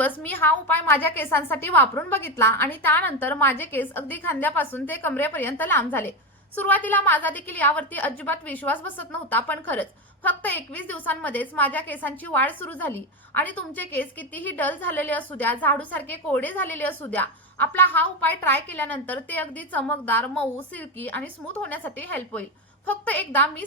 दिवस मी हा उपाय माझ्या केसांसाठी वापरून बघितला आणि त्यानंतर माझे केस अगदी खांद्यापासून ते कमरेपर्यंत लांब झाले। सुरुवातीला माझा देखील यावरती अजिबात विश्वास बसत नव्हता, पण खरंच फक्त 21 दिवसांमध्येच माझ्या केसांची वाढ सुरू झाली। आणि तुमचे केस कितीही डल झालेले असू द्या, झाडूसारखे कोरडे झालेले असू द्या, आपला हा उपाय ट्राय केल्यानंतर ते अगदी चमकदार, मऊ, सिल्की आणि स्मूथ होण्यासाठी हेल्प होईल। फक्त एकदा मी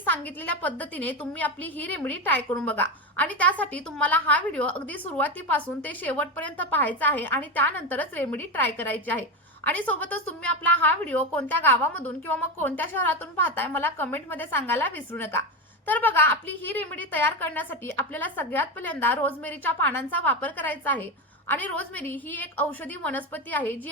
सांगितलेल्या पद्धतीने तुम्ही आपली ही रेमेडी ट्राय करून बघा आणि त्यासाठी तुम्हाला हा व्हिडिओ अगदी सुरुवातीपासून ते शेवटपर्यंत पाहायचा आहे आणि त्यानंतरच रेमेडी ट्राय करायची आहे। आणि सोबतच तुम्ही आपला हा व्हिडिओ कोणत्या गावामधून किंवा मग कोणत्या शहरातून पाहताय मला कमेंटमध्ये सांगायला विसरू नका। तर बघा, आपली ही रेमेडी तयार करण्यासाठी आपल्याला सगळ्यात पहिल्यांदा रोजमेरीच्या पानांचा वापर करायचा आहे। आणि रोजमेरी ही एक औषधी वनस्पती आहे जी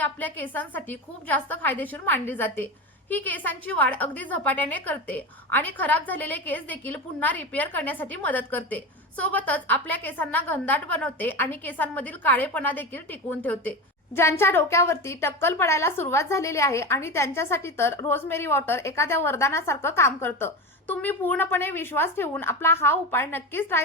आपल्या केसांसाठी खूप जास्त फायदेशीर मानली जाते। ही केसांची वाढ अगदी झपाट्याने करते आणि खराब झालेले केस देखील पुन्हा रिपेअर करण्यासाठी मदत करते। सोबतच आपल्या केसांना घनदाट बनवते आणि केसांमधील काळेपणा देखील टिकवून ठेवते। ज्यांच्या डोक्यावरती टक्कल पडायला सुरुवात झालेली आहे आणि त्यांच्यासाठी तर रोजमेरी वॉटर एखाद्या वरदानासारखं काम करतं। तुम्ही पूर्णपणे विश्वास ठेवून आपला हा उपाय नक्कीच ट्राय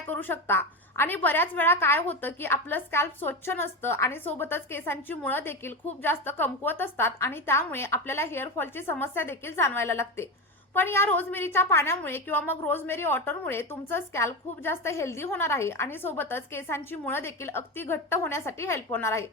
करू शकता। आणि बऱ्याच वेळा काय होतं की आपलं स्कॅल्प स्वच्छ नसतं आणि सोबतच केसांची मुळं देखील खूप जास्त कमकुवत असतात आणि त्यामुळे आपल्याला हेअर फॉलची समस्या देखील जाणवायला लागते। पण या रोजमेरीच्या पाण्यामुळे किंवा मग रोजमेरी वॉटरमुळे तुमचं स्कॅल्प खूप जास्त हेल्दी होणार आहे आणि सोबतच केसांची मुळं देखील अगदी घट्ट होण्यासाठी हेल्प होणार आहे।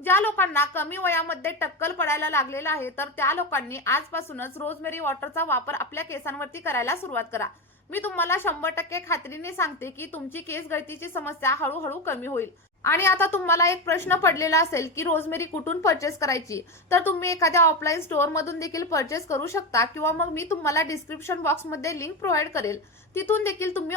ज्या लोकांना कमी वयामध्ये टक्कल पडायला लागलेला आहे तर त्या लोकांनी आजपासूनच रोजमेरी वॉटरचा वापर आपल्या केसांवरती करायला सुरुवात करा। मी तुम्हाला 100% खात्रीने सांगते की तुमची केस गळतीची समस्या हळूहळू कमी होईल। आणि आता तुम्हाला एक प्रश्न पडलेला असेल की रोजमेरी कुठून परचेस करायची, तर तुम्ही एखाद्या ऑफलाईन स्टोअर मधून देखील परचेस करू शकता किंवा मग मी तुम्हाला डिस्क्रिप्शन बॉक्स मध्ये लिंक प्रोव्हाइड करेल, तिथून देखील तुम्ही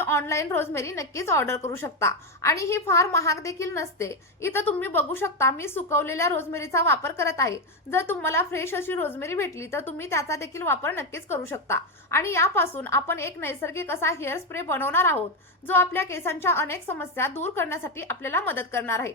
ऑनलाईन रोजमेरी नक्कीच ऑर्डर करू शकता। आणि ही फार महाग देखील नसते। इथं तुम्ही बघू शकता मी सुकवलेल्या रोजमेरीचा वापर करत आहे। जर तुम्हाला फ्रेश अशी रोजमेरी भेटली तर तुम्ही त्याचा देखील वापर नक्कीच करू शकता। आणि यापासून आपण एक नैसर्गिक असा हेअर स्प्रे बनवणार आहोत जो आपल्या केसांच्या अनेक समस्या दूर करण्यासाठी आपल्याला मदत करणार आहे।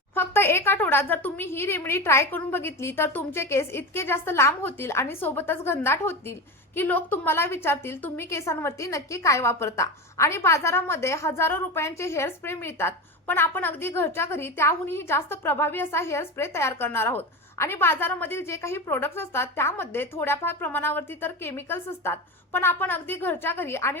फक्त एक आठवडा जर तुम्ही ही रेमेडी ट्राय करून बघितली तर तुमचे केस इतके जास्त लांब होतील आणि सोबतच घनदाट होतील की लोक तुम्हाला विचारतील तुम्ही केसांवरती नक्की काय वापरता। आणि बाजारामध्ये हजारो रुपयांचे हेअर स्प्रे मिळतात, पण आपण अगदी घरच्या घरी त्याहूनही जास्त प्रभावी असा हेअर स्प्रे तयार करणार आहोत। आणि बाजारामधील जे काही प्रोडक्ट्स असतात त्यामध्ये थोड्याफार प्रमाणावरती तर केमिकल्स असतात, पण आपण अगदी घरच्या घरी आणि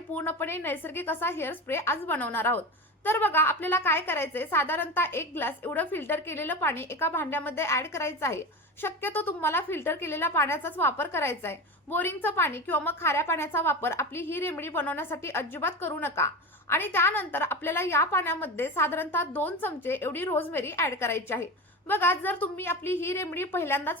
पूर्णपणे नैसर्गिक असा हेअर स्प्रे आज बनवणार आहोत। तर बघा, आपल्याला काय करायचंय, साधारणतः 1 ग्लास एवढं फिल्टर केलेलं पाणी एका भांड्यामध्ये ऍड करायचं आहे। शक्यतो तुम्हाला फिल्टर केलेल्या पाण्याचाच वापर करायचा आहे। बोरिंगचं पाणी किंवा मग खाऱ्या पाण्याचा वापर आपली ही रेमेडी बनवण्यासाठी अजिबात करू नका। आणि त्यानंतर आपल्याला या पाण्यामध्ये साधारणतः 2 चमचे एवढी रोजमेरी ऍड करायची आहे। बघा, जर तुम्ही आपली ही रेमेडी पहिल्यांदाच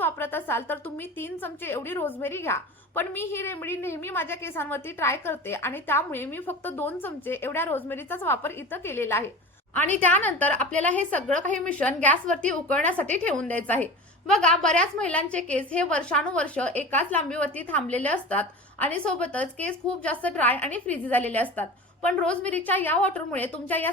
वापरत असाल तर तुम्ही 3 चमचे एवढी रोजमेरी घ्या, पण मी ही रेमेडी नेहमी माझ्या केसांवरती ट्राय करते आणि त्यामुळे मी फक्त 2 चमचे एवढ्या रोजमेरीचाच वापर इथं केलेला आहे। आणि त्यानंतर आपल्याला हे सगळं काही मिश्रण गॅसवरती उकळण्यासाठी ठेवून द्यायचं आहे। बघा, बऱ्याच महिलांचे केस हे वर्षानुवर्ष एकाच लांबीवरती थांबलेले असतात आणि सोबतच केस खूप जास्त ड्राय आणि फ्रीजी झालेले असतात, पण रोजमेरीच्या या वॉटरमुळे तुमच्या या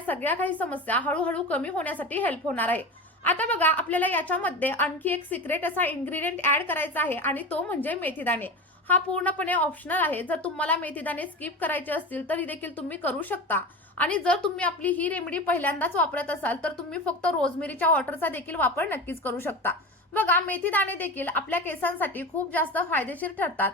सगळ्या काही समस्या हळूहळू कमी होण्यासाठी हेल्प होणार आहे। आता बघा, आपल्याला याच्यामध्ये आणखी एक सिक्रेट असा इन्ग्रेडियंट ऍड करायचा आहे आणि तो म्हणजे मेथीदाणे। हा पूर्णपणे ऑप्शनल आहे। जर तुम्हाला मेथीदाणे स्किप करायचे असतील तरी देखील तुम्ही करू शकता। आणि जर तुम्ही आपली ही रेमेडी पहिल्यांदाच वापरत असाल तर तुम्ही फक्त रोजमेरीच्या वॉटरचा देखील वापर नक्कीच करू शकता। बघा, मेथीदाणे देखील आपल्या केसांसाठी खूप जास्त फायदेशीर ठरतात।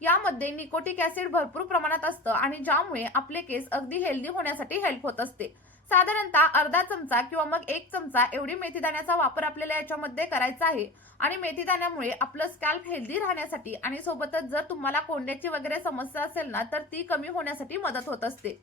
यामध्ये निकोटिक ऍसिड भरपूर प्रमाणात असतं आणि ज्यामुळे आपले केस अगदी हेल्दी होण्यासाठी हेल्प होत असते। साधारणतः अर्धा चमचा किंवा मग 1 चमचा एवढी मेथीदाण्याचा वापर आपल्याला याच्यामध्ये करायचा आहे। आणि मेथीदाण्यामुळे आपलं स्कॅल्प हेल्दी राहण्यासाठी आणि सोबतच जर तुम्हाला कोंड्याची वगैरे समस्या असेल ना तर ती कमी होण्यासाठी मदत होत असते।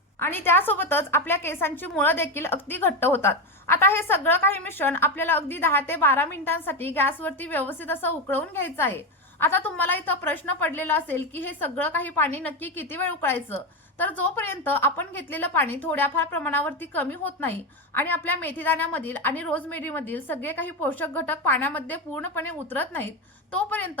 आणि त्यासोबतच आपल्या केसांची मुळं देखील अगदी घट्ट होतात। आता हे सगळं काही मिश्रण आपल्याला अगदी 10 ते 12 मिनिटांसाठी गॅसवरती व्यवस्थित असं उकळून घ्यायचं आहे। आता तुम्हाला इथं प्रश्न पडलेला असेल की हे सगळं काही पाणी नक्की किती वेळ उकळायचं, तर जोपर्यंत आपण घेतलेलं पाणी थोड्याफार प्रमाणावरती कमी होत नाही आणि आपल्या मेथीदाण्यामधील आणि रोजमेरीमधील सगळे काही पोषक घटक पाण्यामध्ये पूर्णपणे उतरत नाहीत तोपर्यंत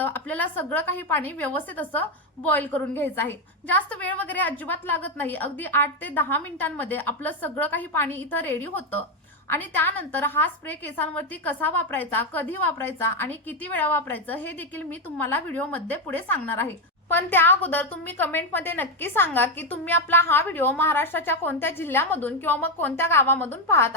आपल्याला सगळं काही पाणी व्यवस्थित असं बॉईल करून घ्यायचं आहे। जास्त वेळ वगैरे अजिबात लागत नाही, अगदी 8 ते 10 मिनिटांमध्ये आपलं सगळं काही पाणी इथं रेडी होतं। आणि त्यानंतर हा स्प्रे केसांवरती कसा वापरायचा, कधी वापरायचा आणि किती वेळा वापरायचं हे देखील मी तुम्हाला व्हिडिओमध्ये पुढे सांगणार आहे। पण त्या अगोदर तुम्ही कमेंटमध्ये नक्की सांगा की तुम्ही आपला हा व्हिडिओ महाराष्ट्राच्या कोणत्या जिल्ह्यामधून किंवा मग कोणत्या गावामधून पाहत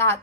आहात।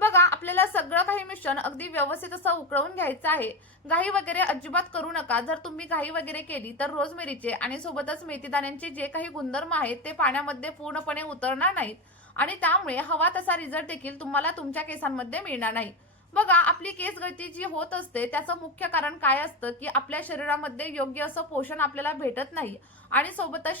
बघा, आपल्याला सगळं काही मिश्रण अगदी व्यवस्थित असं उकळवून घ्यायचं आहे. घाई वगैरे अजिबात करू नका. जर तुम्ही घाई वगैरे केली तर रोजमेरीचे आणि सोबतच मेथीदाण्यांचे जे काही गुणधर्म आहेत ते पाण्यामध्ये पूर्णपणे उतरणार नाहीत आणि त्यामुळे हवा तसा रिझल्ट देखील तुम्हाला तुमच्या केसांमध्ये मिळणार नाही. बघा, आपली केस गळती जी होत असते त्याचं मुख्य कारण काय असतं, की आपल्या शरीरामध्ये योग्य असं पोषण आपल्याला भेटत नाही आणि सोबतच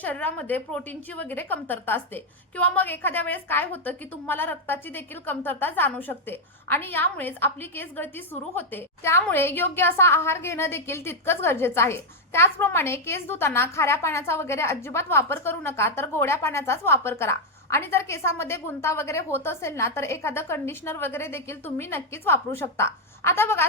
शरीरामध्ये प्रोटीनची वगैरे कमतरता असते किंवा मग एखाद्या वेळेस काय होतं, की तुम्हाला रक्ताची देखील कमतरता जाणवू शकते आणि यामुळेच आपली केस गळती सुरू होते. त्यामुळे योग्य असा आहार घेणं देखील तितकंच गरजेचं आहे. त्याचप्रमाणे केस धुताना खाऱ्या पाण्याचा वगैरे अजिबात वापर करू नका, तर गोड्या पाण्याचाच वापर करा. आणि जर केसामध्ये गुंता वगैरे होत असेल ना, तर एखादं कंडिशनर वगैरे देखील तुम्ही नक्कीच वापरू शकता. आता बघा,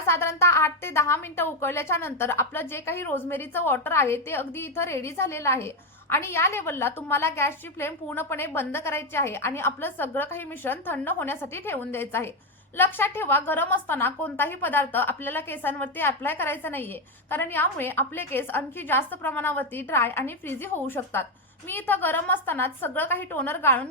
साधारणतः 8 ते 10 मिनिटं उकळल्याच्या नंतर आपलं जे काही रोजमेरीचं वॉटर आहे ते अगदी इथं रेडी झालेलं आहे आणि या लेवलला तुम्हाला गॅसची फ्लेम पूर्णपणे बंद करायची आहे आणि आपलं सगळं काही मिश्रण थंड होण्यासाठी ठेवून द्यायचं आहे. लक्षात ठेवा, गरम असताना कोणताही पदार्थ आपल्याला केसांवरती अप्लाय करायचा नाहीये, कारण यामुळे आपले केस आणखी जास्त प्रमाणावरती ड्राय आणि फ्रीझी होऊ शकतात. मी इथं गरम असतानाच सगळं काही टोनर गाळून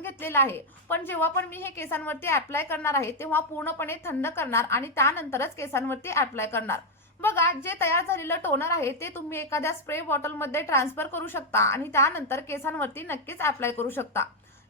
घेतलेलं आहे, पण जेव्हा पण मी हे केसांवरती अप्लाय करणार आहे तेव्हा पूर्णपणे थंड करणार आणि त्यानंतरच केसांवरती अप्लाय करणार. बघा, जे तयार झालेलं टोनर आहे ते तुम्ही एखाद्या स्प्रे बॉटलमध्ये ट्रान्सफर करू शकता आणि त्यानंतर केसांवरती नक्कीच अप्लाय करू शकता.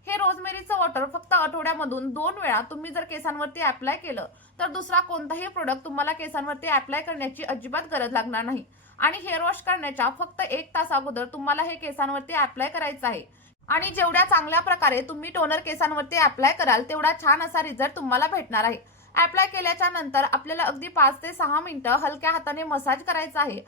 हे रोजमेरीचं वॉटर फक्त आठवड्यामधून 2 वेळा तुम्ही जर केसांवरती अप्लाय केलं तर दुसरा कोणताही प्रोडक्ट तुम्हाला केसांवरती अप्लाय करण्याची अजिबात गरज लागणार नाही आणि हेअर वॉश करण्याच्या फक्त 1 तास अगोदर तुम्हाला हे केसांवरती अप्लाय करायचं आहे. आणि जेवढ्या चांगल्या प्रकारे तुम्ही टोनर केसांवरती अप्लाय कराल तेवढा छान असा रिझल्ट तुम्हाला भेटणार आहे. अप्लाय केल्याच्या नंतर आपल्याला अगदी 5 ते 6 मिनिटं हलक्या हाताने मसाज करायचा आहे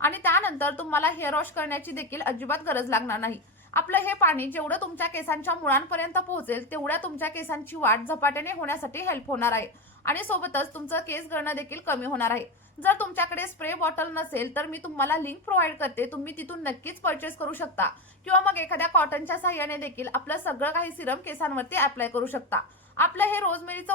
आणि त्यानंतर तुम्हाला हेअर वॉश करण्याची देखील अजिबात गरज लागणार नाही. आपलं हे पाणी जेवढं तुमच्या केसांच्या मुळांपर्यंत पोहोचेल तेवढ्या तुमच्या केसांची वाढ झपाट्याने होण्यासाठी हेल्प होणार आहे आणि सोबतच तुमचं केस गळणं देखील कमी होणार आहे. जर तुमच्याकडे स्प्रे बॉटल नसेल तर मी तुम्हाला लिंक प्रोव्हाइड करते, तुम्ही तिथून नक्कीच परचेस करू शकता किंवा मग एखाद्या कॉटनच्या सहाय्याने देखील आपलं सगळं काही सिरम केसांवरती अप्लाय करू शकता. आपलं हे रोजमेरीचं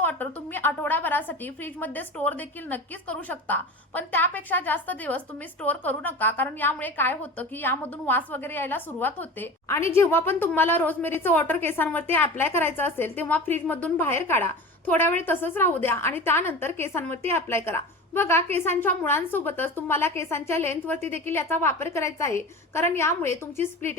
वॉटर तुम्ही आठवड्याभरासाठी फ्रीजमध्ये स्टोअर देखील नक्कीच करू शकता, पण त्यापेक्षा जास्त दिवस तुम्ही स्टोअर करू नका, कारण यामुळे काय होतं, की यामधून वास वगैरे यायला सुरुवात होते आणि जेव्हा पण तुम्हाला रोजमेरीचं वॉटर केसांवरती अप्लाय करायचं असेल तेव्हा फ्रीजमधून बाहेर काढा, थोड्या वेळ तसंच राहू द्या आणि त्यानंतर केसांवरती अप्लाय करा. बघा, केसांच्या मुळांसोबतच तुम्हाला केसांच्या लेंथवरती देखील याचा वापर करायचा आहे, कारण यामुळे तुमची स्प्लिट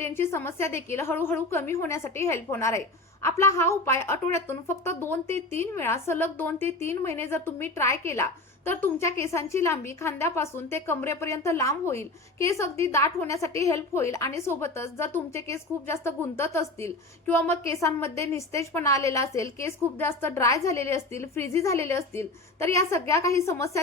एंडची समस्या देखील हळूहळू कमी होण्यासाठी हेल्प होणार आहे. आपला हा उपाय आठवड्यातून फक्त 2 ते 3 वेळा सलग 2 ते 3 महिने जर तुम्ही ट्राय केला तर तुमच्या केसांची लांबी खांद्यापासून ते कमरेपर्यंत लांब होईल, केस अगदी दाट होण्यासाठी हेल्प होईल आणि सोबतच जर तुमचे केस खूप जास्त गुंतत असतील किंवा मग केसांमध्ये निस्तेजपणा आलेला असेल, केस खूप जास्त ड्राय झालेले असतील, फ्रीझी झालेले असतील, तर या सगळ्या काही समस्या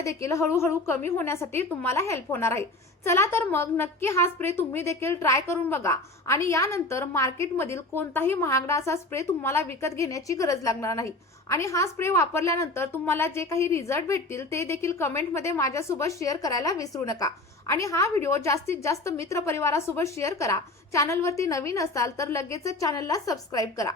देखील हळूहळू कमी होण्यासाठी तुम्हाला हेल्प होणार आहे. चला तर मग नक्की हा स्प्रे तुम्ही देखील ट्राय करून बघा आणि यानंतर मार्केटमधील कोणताही महागडा असा स्प्रे तुम्हाला विकत घेण्याची गरज लागणार नाही आणि हा स्प्रे वापरल्यानंतर तुम्हाला जे काही रिझल्ट भेटतील ते देखील कमेंटमध्ये माझ्यासोबत शेअर करायला विसरू नका आणि हा व्हिडिओ जास्तीत जास्त मित्रपरिवारासोबत शेअर करा. चॅनलवरती नवीन असाल तर लगेचच चॅनलला सबस्क्राईब करा.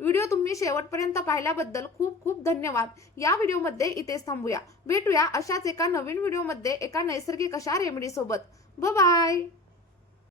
व्हिडिओ तुम्ही शेवटपर्यंत पाहिल्याबद्दल खूप खूप धन्यवाद. या व्हिडिओमध्ये इथेच थांबूया. भेटूया अशाच एका नवीन व्हिडिओमध्ये एका नैसर्गिक अशा रेमेडी सोबत. Bye bye.